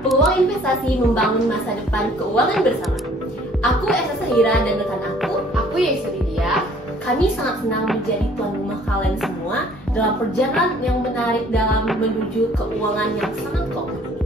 Peluang investasi membangun masa depan keuangan bersama. Aku Esa Sahira dan rekan aku Yesulidia. Kami sangat senang menjadi tuan rumah kalian semua dalam perjalanan yang menarik dalam menuju keuangan yang sangat kompleks ini.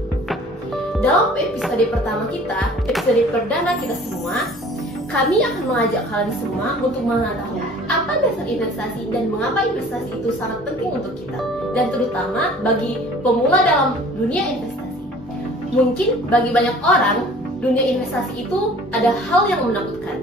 Dalam episode pertama kita, episode perdana kita semua, kami akan mengajak kalian semua untuk mengetahui apa dasar investasi dan mengapa investasi itu sangat penting untuk kita, dan terutama bagi pemula dalam dunia investasi. Mungkin bagi banyak orang, dunia investasi itu ada hal yang menakutkan.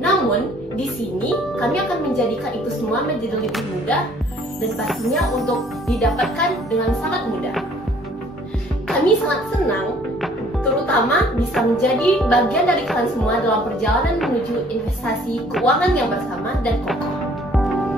Namun, di sini kami akan menjadikan itu semua menjadi lebih mudah dan pastinya untuk didapatkan dengan sangat mudah. Kami sangat senang terutama bisa menjadi bagian dari kalian semua dalam perjalanan menuju investasi keuangan yang bersama dan kokoh.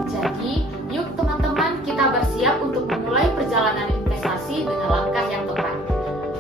Jadi, yuk teman-teman kita bersiap untuk memulai perjalanan investasi dengan langkah yang tepat.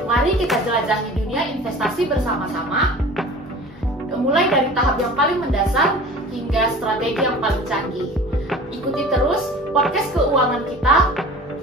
Mari kita jelajahi dunia investasi bersama-sama, mulai dari tahap yang paling mendasar hingga strategi yang paling canggih. Ikuti terus podcast keuangan kita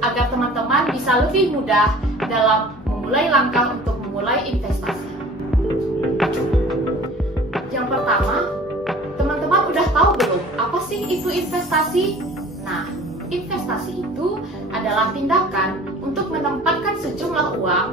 agar teman-teman bisa lebih mudah dalam memulai langkah untuk memulai investasi. Yang pertama, teman-teman udah tahu belum apa sih itu investasi? Nah, investasi itu adalah tindakan untuk menempatkan sejumlah uang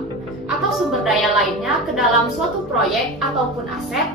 atau sumber daya lainnya ke dalam suatu proyek ataupun aset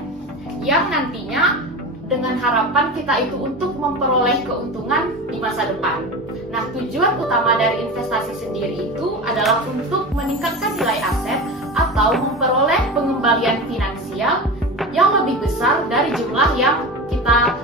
yang nantinya dengan harapan kita itu untuk memperoleh keuntungan di masa depan. Nah, tujuan utama dari investasi sendiri itu adalah untuk meningkatkan nilai aset atau memperoleh pengembalian finansial yang lebih besar dari jumlah yang kita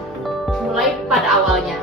mulai pada awalnya.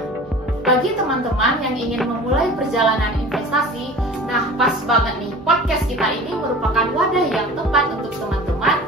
Bagi teman-teman yang ingin memulai perjalanan investasi, nah pas banget nih, podcast kita ini merupakan wadah yang tepat untuk teman-teman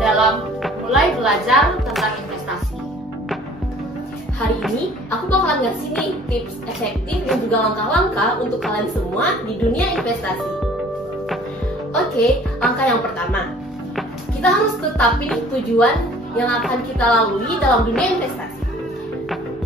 dalam mulai belajar tentang investasi. Hari ini, aku bakalan ngasih nih tips efektif dan juga langkah-langkah untuk kalian semua di dunia investasi. Oke, langkah yang pertama, kita harus tetapin tujuan yang akan kita lalui dalam dunia investasi.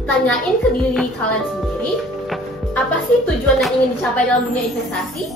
Tanyain ke diri kalian sendiri, apa sih tujuan yang ingin dicapai dalam dunia investasi?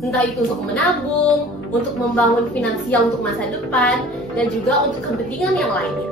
Entah itu untuk menabung, untuk membangun finansial untuk masa depan, dan juga untuk kepentingan yang lainnya.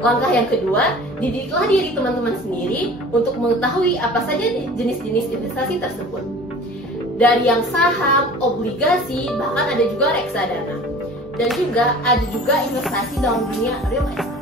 Langkah yang kedua, didiklah diri teman-teman sendiri untuk mengetahui apa saja jenis-jenis investasi tersebut. Dari yang saham, obligasi, bahkan ada juga reksadana. Dan juga ada juga investasi dalam dunia real estate.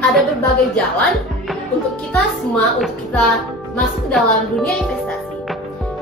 Ada berbagai jalan untuk kita semua, untuk kita masuk dalam dunia investasi.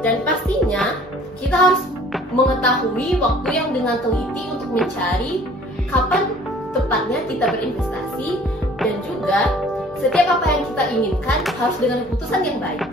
Dan pastinya, kita harus mengetahui waktu yang dengan teliti untuk mencari kapan tepatnya kita berinvestasi, dan juga setiap apa yang kita inginkan harus dengan keputusan yang baik.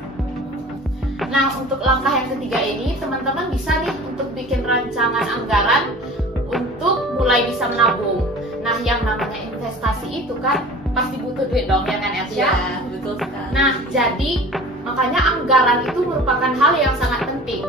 Nah, untuk langkah yang ketiga ini, teman-teman bisa nih untuk bikin rancangan anggaran untuk mulai bisa menabung. Nah, yang namanya investasi itu kan pasti butuh duit dong, ya kan Ersya? Ya, betul sekali. Nah, jadi makanya anggaran itu merupakan hal yang sangat penting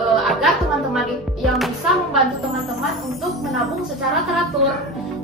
agar teman-teman yang bisa membantu teman-teman untuk menabung secara teratur.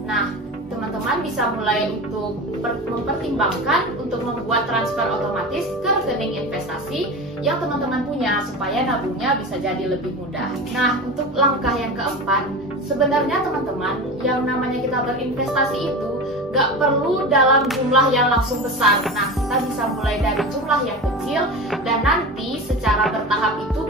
Nah, teman-teman bisa mulai untuk mempertimbangkan untuk membuat transfer otomatis ke rekening investasi yang teman-teman punya supaya nabungnya bisa jadi lebih mudah. Nah, untuk langkah yang keempat, sebenarnya teman-teman yang namanya kita berinvestasi itu gak perlu dalam jumlah yang langsung besar. Nah, kita bisa mulai dari jumlah yang kecil dan nanti secara bertahap itu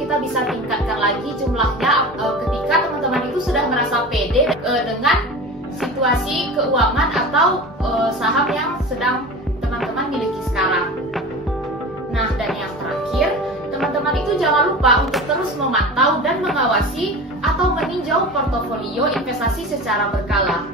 kita bisa tingkatkan lagi jumlahnya ketika teman-teman itu sudah merasa pede dengan situasi keuangan atau saham yang sedang teman-teman miliki sekarang. Nah, dan yang terakhir, teman-teman itu jangan lupa untuk terus memantau dan mengawasi atau meninjau portofolio investasi secara berkala.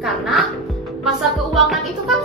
Karena masa keuangan itu kan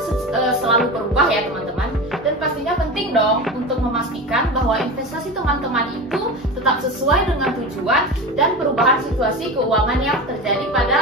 selalu berubah ya teman-teman, dan pastinya penting dong untuk memastikan bahwa investasi teman-teman itu tetap sesuai dengan tujuan dan perubahan situasi keuangan yang terjadi pada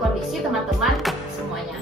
kondisi teman-teman semuanya.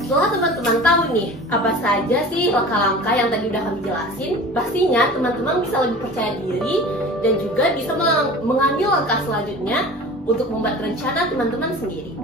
Setelah teman-teman tahu nih apa saja sih langkah-langkah yang tadi udah kami jelasin, pastinya teman-teman bisa lebih percaya diri dan juga bisa mengambil langkah selanjutnya untuk membuat rencana teman-teman sendiri.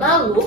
Lalu,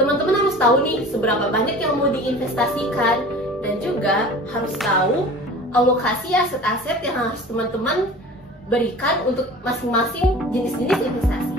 teman-teman harus tahu nih seberapa banyak yang mau diinvestasikan, dan juga harus tahu alokasi aset-aset yang harus teman-teman berikan untuk masing-masing jenis-jenis investasi.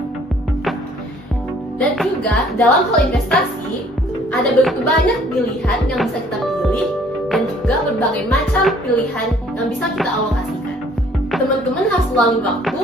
Dan juga dalam hal investasi, ada begitu banyak pilihan yang bisa kita pilih dan juga berbagai macam pilihan yang bisa kita alokasikan. Teman-teman harus melalui waktu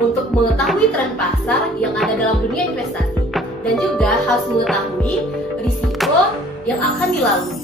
untuk mengetahui tren pasar yang ada dalam dunia investasi dan juga harus mengetahui risiko yang akan dilalui.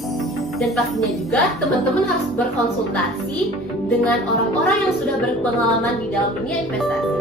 Dan pastinya juga teman-teman harus berkonsultasi dengan orang-orang yang sudah berpengalaman di dalam dunia investasi.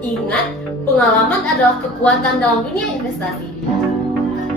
Ingat, pengalaman adalah kekuatan dalam dunia investasi.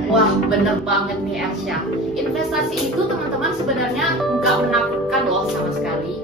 Wah, bener banget nih Arsya. Investasi itu teman-teman sebenarnya nggak menakutkan loh sama sekali.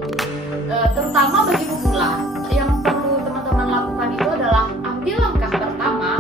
Terutama bagi pemula. Yang perlu teman-teman lakukan itu adalah ambil langkah pertama,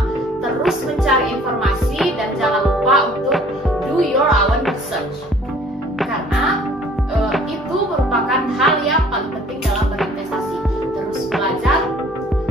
terus mencari informasi dan jangan lupa untuk do your own research. Karena itu merupakan hal yang paling penting dalam berinvestasi. Terus belajar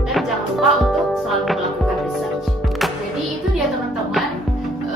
dan jangan lupa untuk selalu melakukan research. Jadi itu dia teman-teman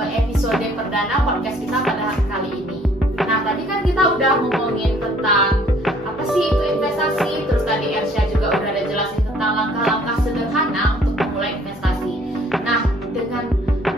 episode perdana podcast kita pada kali ini. Nah, tadi kan kita udah ngomongin tentang apa sih itu investasi, terus tadi Ersya juga udah ada jelasin tentang langkah-langkah sederhana untuk memulai investasi. Nah, dengan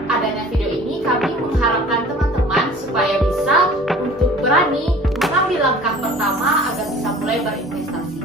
adanya video ini kami mengharapkan teman-teman supaya bisa untuk berani mengambil langkah pertama agar bisa mulai berinvestasi.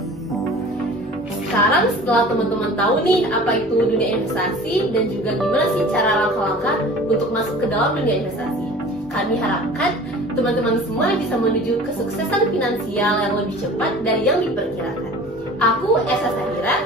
Sekarang setelah teman-teman tahu nih apa itu dunia investasi dan juga gimana sih cara langkah-langkah untuk masuk ke dalam dunia investasi, kami harapkan teman-teman semua bisa menuju kesuksesan finansial yang lebih cepat dari yang diperkirakan. Aku Esa Sahira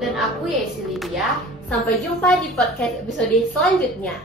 dan aku Yesi Lydia. Sampai jumpa di podcast episode selanjutnya.